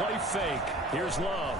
play fake. Here's Love.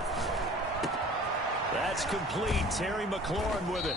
That's complete. Terry McLaurin with it.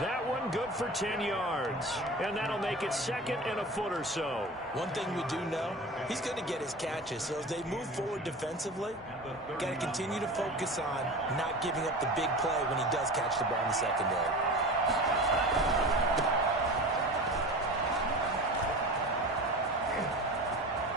That one good for 10 yards. And that'll make it second and a foot or so. One thing we do know, he's going to get his catches. So as they move forward defensively, got to continue to focus on not giving up the big play when he does catch the ball in the secondary.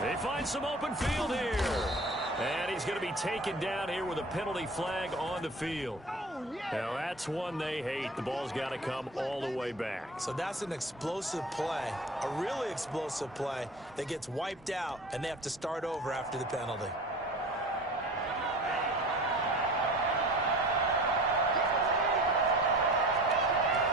They find some open field here. And he's going to be taken down here with a penalty flag on the field. Now, that's one they hate. The ball's got to come all the way back. So that's an explosive play, a really explosive play that gets wiped out, and they have to start over after the penalty.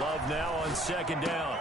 Love now on second down.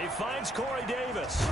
He finds Corey Davis.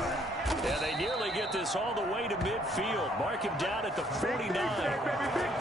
And they nearly get this all the way to midfield. Mark him down at the 49.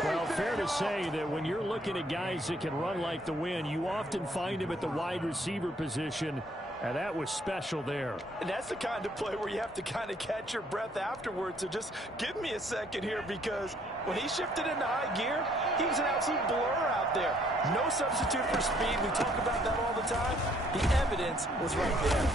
Well, fair to say that when you're looking at guys that can run like the wind, you often find him at the wide receiver position. And that was special there. And that's the kind of play where you have to kind of catch your breath afterwards. So just give me a second here, because when he shifted into high gear, he was an absolute blur out there. No substitute for speed. We talk about that all the time. The evidence was right there.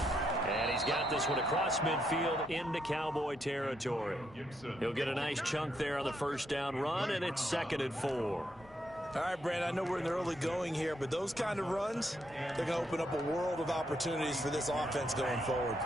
And he's got this one across midfield into Cowboy territory. He'll get a nice chunk there on the first down run, and it's 2nd and 4. All right, Brand, I know we're in the early going here, but those kind of runs, they're going to open up a world of opportunities for this offense going forward.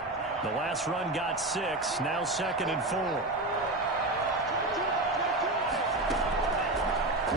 The last run got 6, now 2nd and 4.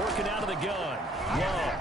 Working out of the gun. Love.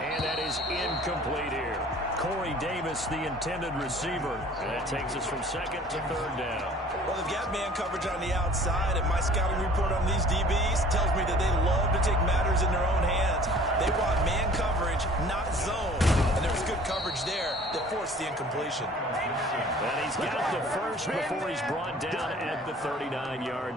And that is incomplete here. Corey Davis, the intended receiver. And that takes us from 2nd to 3rd down. Well, they've got man coverage on the outside, and my scouting report on these DBs tells me that they love to take matters in their own hands. They want man coverage, not zone. And there was good coverage there that forced the incompletion. And he's got the first before he's brought down at the 39-yard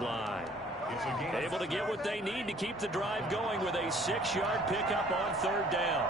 line. Able to get what they need to keep the drive going with a 6-yard pickup on 3rd down.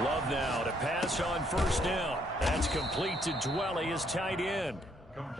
Love now to pass on 1st down. That's complete to Dwelly, his tight end.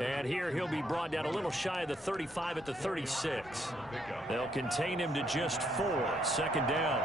And here he'll be brought down a little shy of the 35 at the 36. They'll contain him to just 4. 2nd down.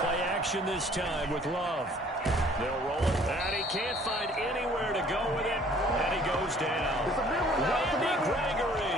Play action this time with Love. They'll roll it, and he can't find anywhere to go with it, and he goes down. Randy Gregory.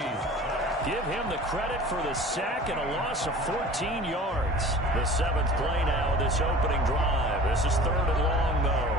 Give him the credit for the sack and a loss of 14 yards. The 7th play now, this opening drive. This is 3rd and long, though.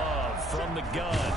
Love from the gun.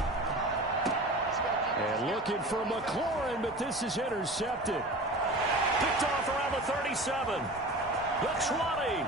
And looking for McLaurin, but this is intercepted. Picked off around the 37. The 20.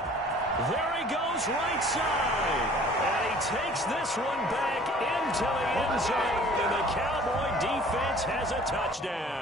There he goes, right side. And he takes this one back into the end zone. And the Cowboy defense has a touchdown.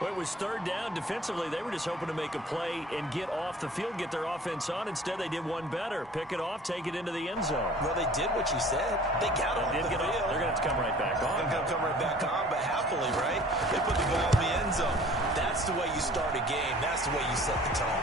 Well, it was 3rd down. Defensively, they were just hoping to make a play and get off the field, get their offense on. Instead, they did one better. Pick it off, take it into the end zone. Well, they did what you said. They got off the field. They're going to have to come right back on. They're going to come right back on, but happily, right? They put the ball in the end zone. That's the way you start a game. That's the way you set the tone.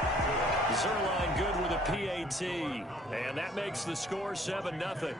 Zerline good with a PAT. And that makes the score 7-0.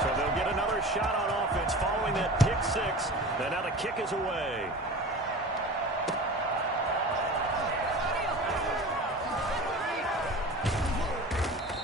So they'll get another shot on offense following that pick 6. And now the kick is away.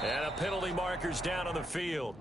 And a penalty marker's down on the field.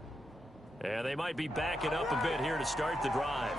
And they might be backing up a bit here to start the drive.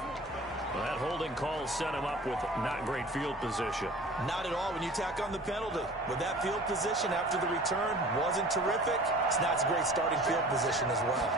Well, that holding call set him up with not great field position. Not at all when you tack on the penalty. With that field position after the return wasn't terrific, it's not a great starting field position as well.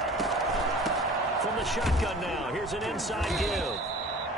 From the shotgun now, here's an inside give.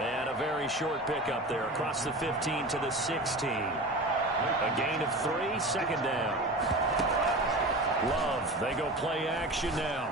And a very short pickup there across the 15 to the 16. A gain of 3, 2nd down. Love, they go play action now.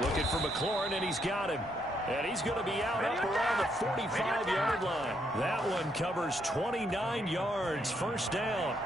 Looking for McLaurin, and he's got him. And he's going to be out up around the 45-yard line. That one covers 29 yards. 1st down.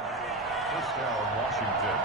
1st down, Washington.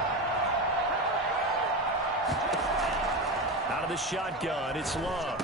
Out of the shotgun, it's Love.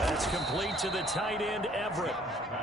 That's complete to the tight end, Everett.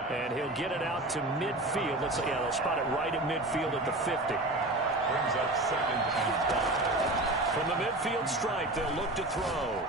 And he'll get it out to midfield. They'll spot it right at midfield at the 50. Brings up 2nd and 5. From the midfield stripe, they'll look to throw.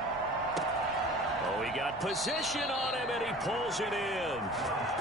Oh, he got position on him, and he pulls it in.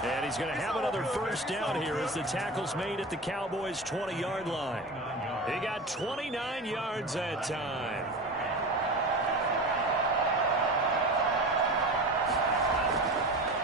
And he's going to have another first down here as the tackle's made at the Cowboys' 20-yard line. He got 29 yards that time.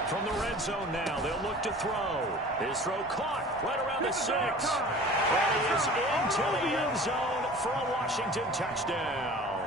From the red zone now, they'll look to throw. His throw caught right around the 6. And he is into the end zone for a Washington touchdown.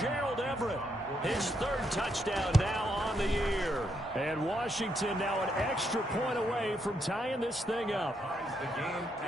Gerald Everett, his 3rd touchdown now on the year. And Washington now an extra point away from tying this thing up.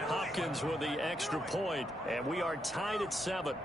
Hopkins with the extra point, and we are tied at 7.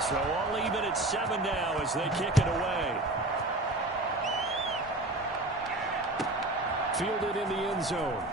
So all even at 7 now as they kick it away. Fielded in the end zone.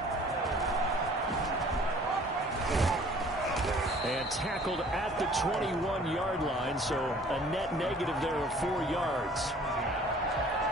And tackled at the 21-yard line, so a net negative there of 4 yards.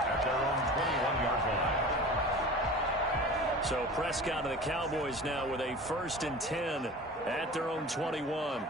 At their own 21-yard line. So Prescott and the Cowboys now with a 1st and 10 at their own 21.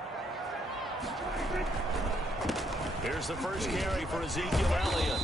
Here's the first carry for Ezekiel Elliott.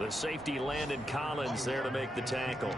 The safety Landon Collins there to make the tackle.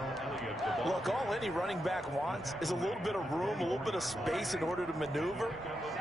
Look, all any running back wants is a little bit of room, a little bit of space in order to maneuver.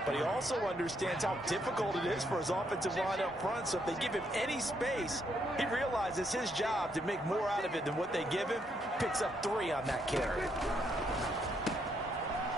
But he also understands how difficult it is for his offensive line up front. So if they give him any space, he realizes his job to make more out of it than what they give him. Picks up 3 on that carry.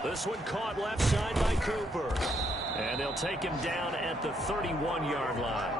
This one caught left side by Cooper. And they'll take him down at the 31-yard line.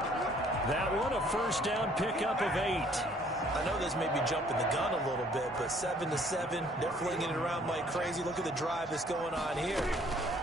That one a first down pickup of 8. I know this may be jumping the gun a little bit, but 7-7, they're flinging it around like crazy. Look at the drive that's going on here.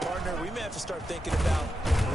Partner, we may have to start thinking about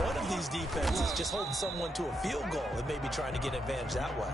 one of these defenses just holding someone to a field goal and maybe trying to get an advantage that way.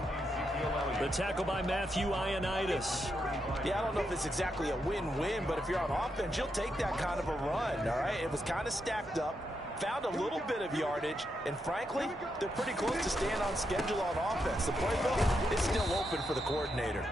The tackle by Matthew Ioannidis. Yeah, I don't know if it's exactly a win-win, but if you're on offense, you'll take that kind of a run, all right? It was kind of stacked up. Found a little bit of yardage, and frankly, they're pretty close to staying on schedule on offense. The playbook is still open for the coordinator.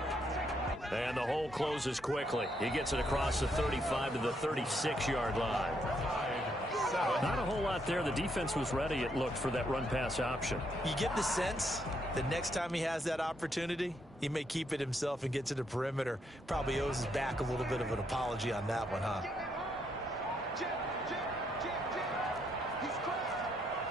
And the hole closes quickly. He gets it across the 35 to the 36-yard line. Not a whole lot there. The defense was ready, it looked, for that run-pass option. You get the sense that next time he has that opportunity, he may keep it himself and get to the perimeter. Probably owes his back a little bit of an apology on that one, huh?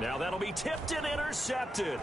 Now that'll be tipped and intercepted.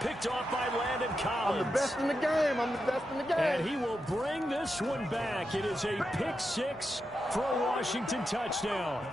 Picked off by Landon Collins. I'm the best in the game. I'm the best in the game. And he will bring this one back. It is a pick 6 for a Washington touchdown.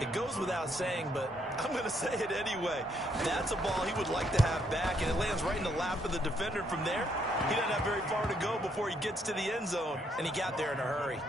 It goes without saying, but I'm going to say it anyway. That's a ball he would like to have back, and it lands right in the lap of the defender from there. He doesn't have very far to go before he gets to the end zone, and he got there in a hurry.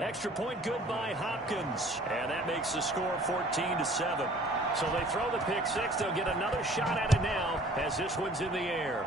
Extra point good by Hopkins. And that makes the score 14-7. So they throw the pick 6. They'll get another shot at it now as this one's in the air.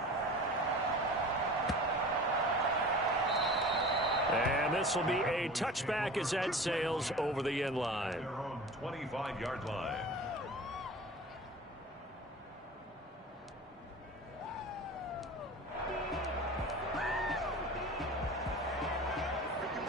And this will be a touchback as that sails over the end line. Their own 25-yard line.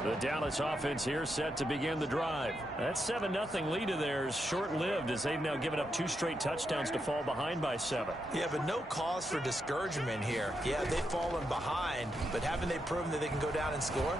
The Dallas offense here set to begin the drive. That 7-0 lead of theirs short-lived as they've now given up 2 straight touchdowns to fall behind by 7. Yeah, but no cause for discouragement here. Yeah, they've fallen behind, but haven't they proven that they can go down and score?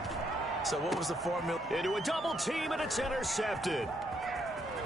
So what was the formula? Into a double team, and it's intercepted.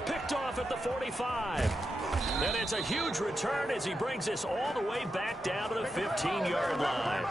Picked off at the 45. And it's a huge return as he brings this all the way back down to the 15-yard line.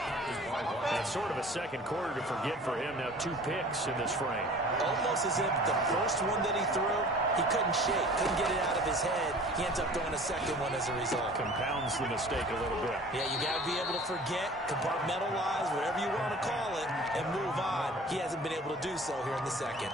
That's sort of a second quarter to forget for him. Now 2 picks in this frame. Almost as if the first one that he threw, he couldn't shake, couldn't get it out of his head. He ends up throwing a second one as a result. Compounds the mistake a little bit. Yeah, you got to be able to forget, compartmentalize, whatever you want to call it, and move on. He hasn't been able to do so here in the second.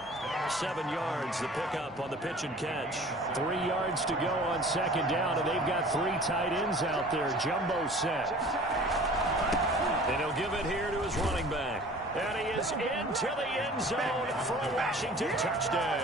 7 yards, the pickup on the pitch and catch. 3 yards to go on second down, and they've got 3 tight ends out there. Jumbo set. And he'll give it here to his running back. And he is into the end zone for a Washington touchdown.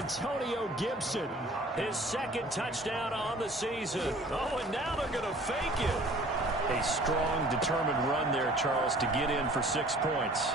Antonio Gibson, his second touchdown on the season. Oh, and now they're going to fake it. A strong, determined run there, Charles, to get in for 6 points.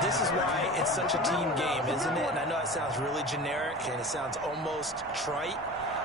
This is why it's such a team game, isn't it? And I know it sounds really generic and it sounds almost trite,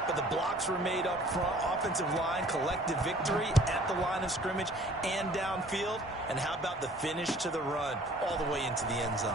but the blocks were made up front, offensive line, collective victory at the line of scrimmage and downfield. And how about the finish to the run all the way into the end zone?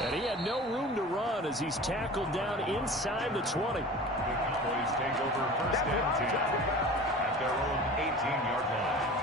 And he had no room to run as he's tackled down inside the 20. The Cowboys take over first and 10 at their own 18-yard line.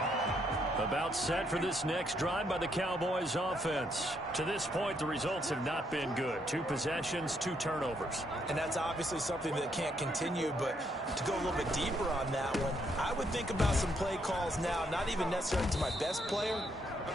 About set for this next drive by the Cowboys offense. To this point, the results have not been good. 2 possessions, 2 turnovers. And that's obviously something that can't continue, but to go a little bit deeper on that one, I would think about some play calls now, not even necessarily to my best player,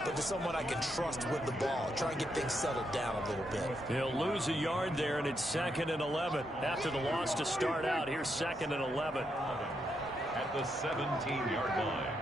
but to someone I can trust with the ball. Try and get things settled down a little bit. He'll lose a yard there, and it's 2nd and 11. After the loss to start out, here's 2nd and 11. At the 17-yard line.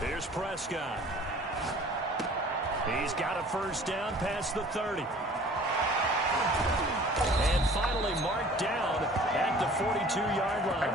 Here's Prescott. He's got a first down past the 30. And finally marked down at the 42-yard line.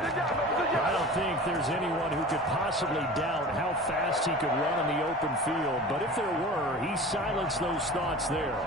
I don't think there's anyone who could possibly doubt how fast he could run in the open field. But if there were, he silenced those thoughts there.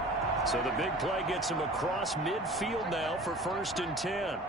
So the big play gets him across midfield now for 1st and 10.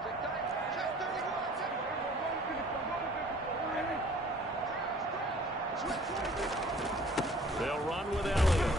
They'll run with Elliott.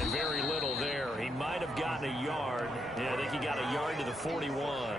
And very little there. He might have gotten a yard. Yeah, I think he got a yard to the 41.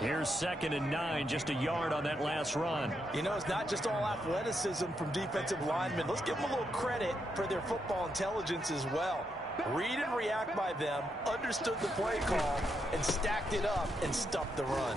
Here's 2nd and 9, just a yard on that last run. You know, it's not just all athleticism from defensive linemen. Let's give them a little credit for their football intelligence as well. Read and react by them, understood the play call, and stacked it up and stuffed the run.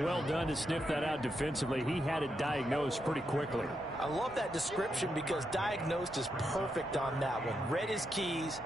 Well done to sniff that out defensively. He had it diagnosed pretty quickly. I love that description because diagnosed is perfect on that one. Read his keys,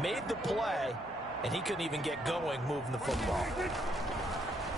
made the play, and he couldn't even get going moving the football.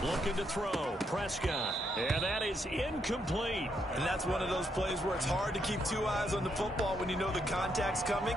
Looking to throw. Prescott. And that is incomplete. And that's one of those plays where it's hard to keep 2 eyes on the football when you know the contact's coming,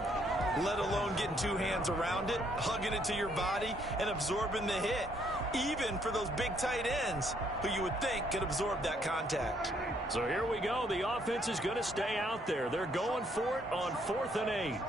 let alone getting 2 hands around it, hugging it to your body, and absorbing the hit. Even for those big tight ends who you would think could absorb that contact. So here we go. The offense is going to stay out there. They're going for it on 4th and 8.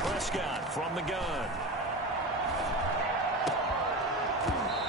Prescott from the gun.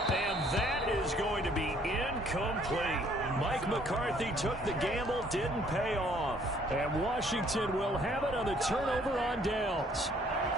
And that is going to be incomplete. Mike McCarthy took the gamble, didn't pay off. And Washington will have it on the turnover on downs.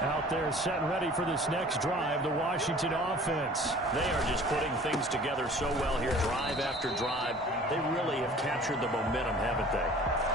Out there set and ready for this next drive, the Washington offense. They are just putting things together so well here, drive after drive. They really have captured the momentum, haven't they?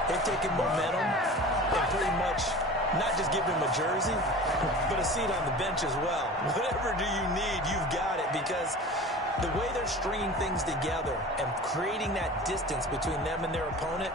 They've taken momentum and pretty much not just give him a jersey, but a seat on the bench as well. Whatever do you need, you've got it, because the way they're stringing things together and creating that distance between them and their opponent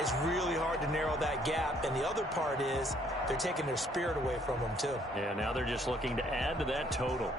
is really hard to narrow that gap. And the other part is they're taking their spirit away from them, too. Yeah, now they're just looking to add to that total.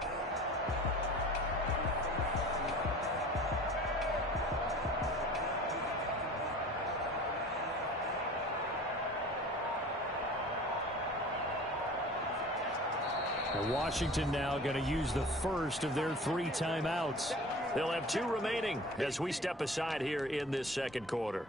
Washington now going to use the first of their 3 timeouts. They'll have 2 remaining as we step aside here in this second quarter.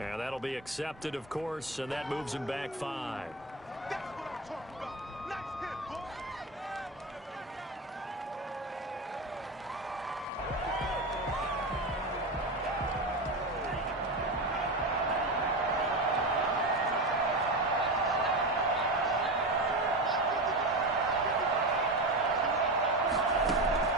And that'll be accepted, of course, and that moves him back 5. That's what I'm talking about. Nice hit, boy.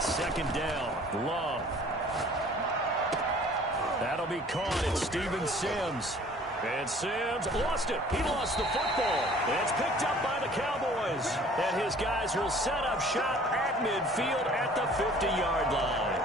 Second down, Love. That'll be caught. It's Steven Sims. And Sims lost it. He lost the football. And it's picked up by the Cowboys. And his guys will set up shop at midfield at the 50-yard line.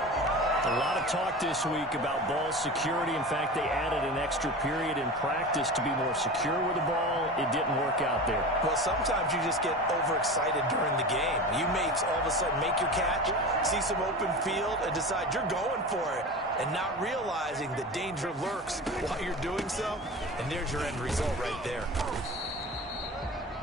A lot of talk this week about ball security. In fact, they added an extra period in practice to be more secure with the ball. It didn't work out there. Well, sometimes you just get overexcited during the game. You may all of a sudden make your catch, see some open field, and decide you're going for it, and not realizing the danger lurks while you're doing so. And there's your end result right there.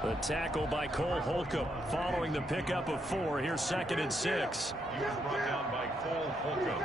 The tackle by Cole Holcomb following the pickup of 4. Here's 2nd and 6. He was brought down by Cole Holcomb.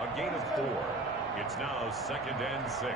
A gain of 4. It's now 2nd and 6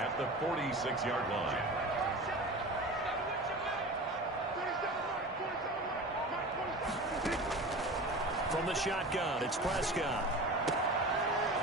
at the 46-yard line. From the shotgun, it's Prescott.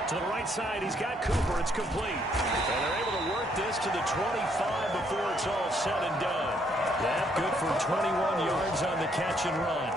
To the right side, he's got Cooper. It's complete. And they're able to work this to the 25 before it's all said and done. That good for 21 yards on the catch and run.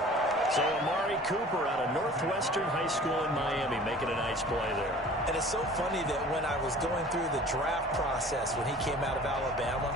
So Amari Cooper out of Northwestern High School in Miami making a nice play there. And it's so funny that when I was going through the draft process when he came out of Alabama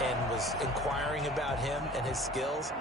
and was inquiring about him and his skills,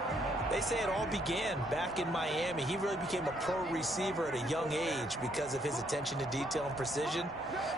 they say it all began back in Miami. He really became a pro receiver at a young age because of his attention to detail and precision.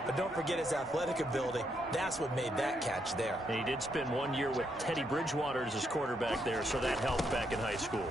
But don't forget his athletic ability. That's what made that catch there. And he did spend 1 year with Teddy Bridgewater as his quarterback there, so that helped back in high school.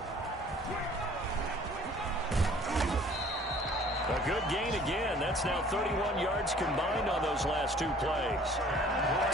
A good gain again. That's now 31 yards combined on those last 2 plays.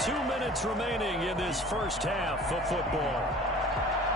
2 minutes remaining in this first half of football.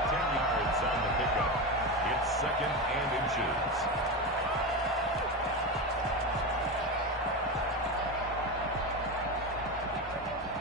10 yards on the pickup. It's 2nd and inches.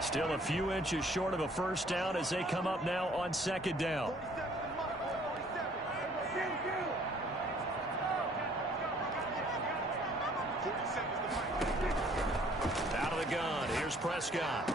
Still a few inches short of a first down as they come up now on 2nd down. Out of the gun, here's Prescott.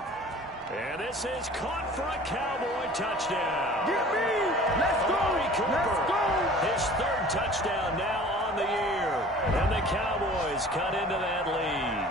And this is caught for a Cowboy touchdown. Get me! Let's go! Let's go! His 3rd touchdown now on the year. And the Cowboys cut into that lead.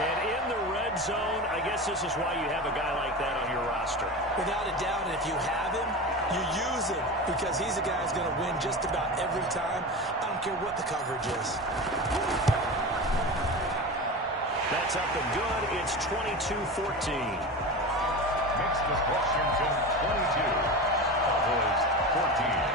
And in the red zone, I guess this is why you have a guy like that on your roster. Without a doubt, and if you have him, you use him because he's a guy who's going to win just about every time. I don't care what the coverage is. That's up and good. It's 22-14. Makes this Washington 22. Cowboys 14.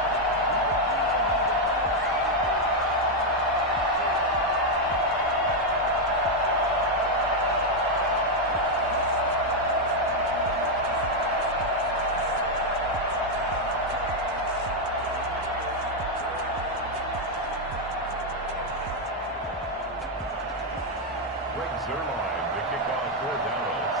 Zerline to kick off for Dallas.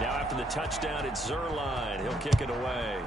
Now after the touchdown, it's Zerline. He'll kick it away.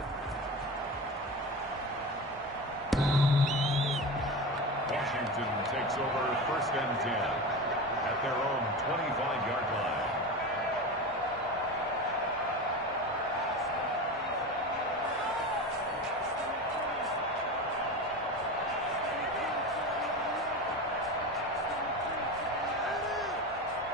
Washington takes over 1st and 10 at their own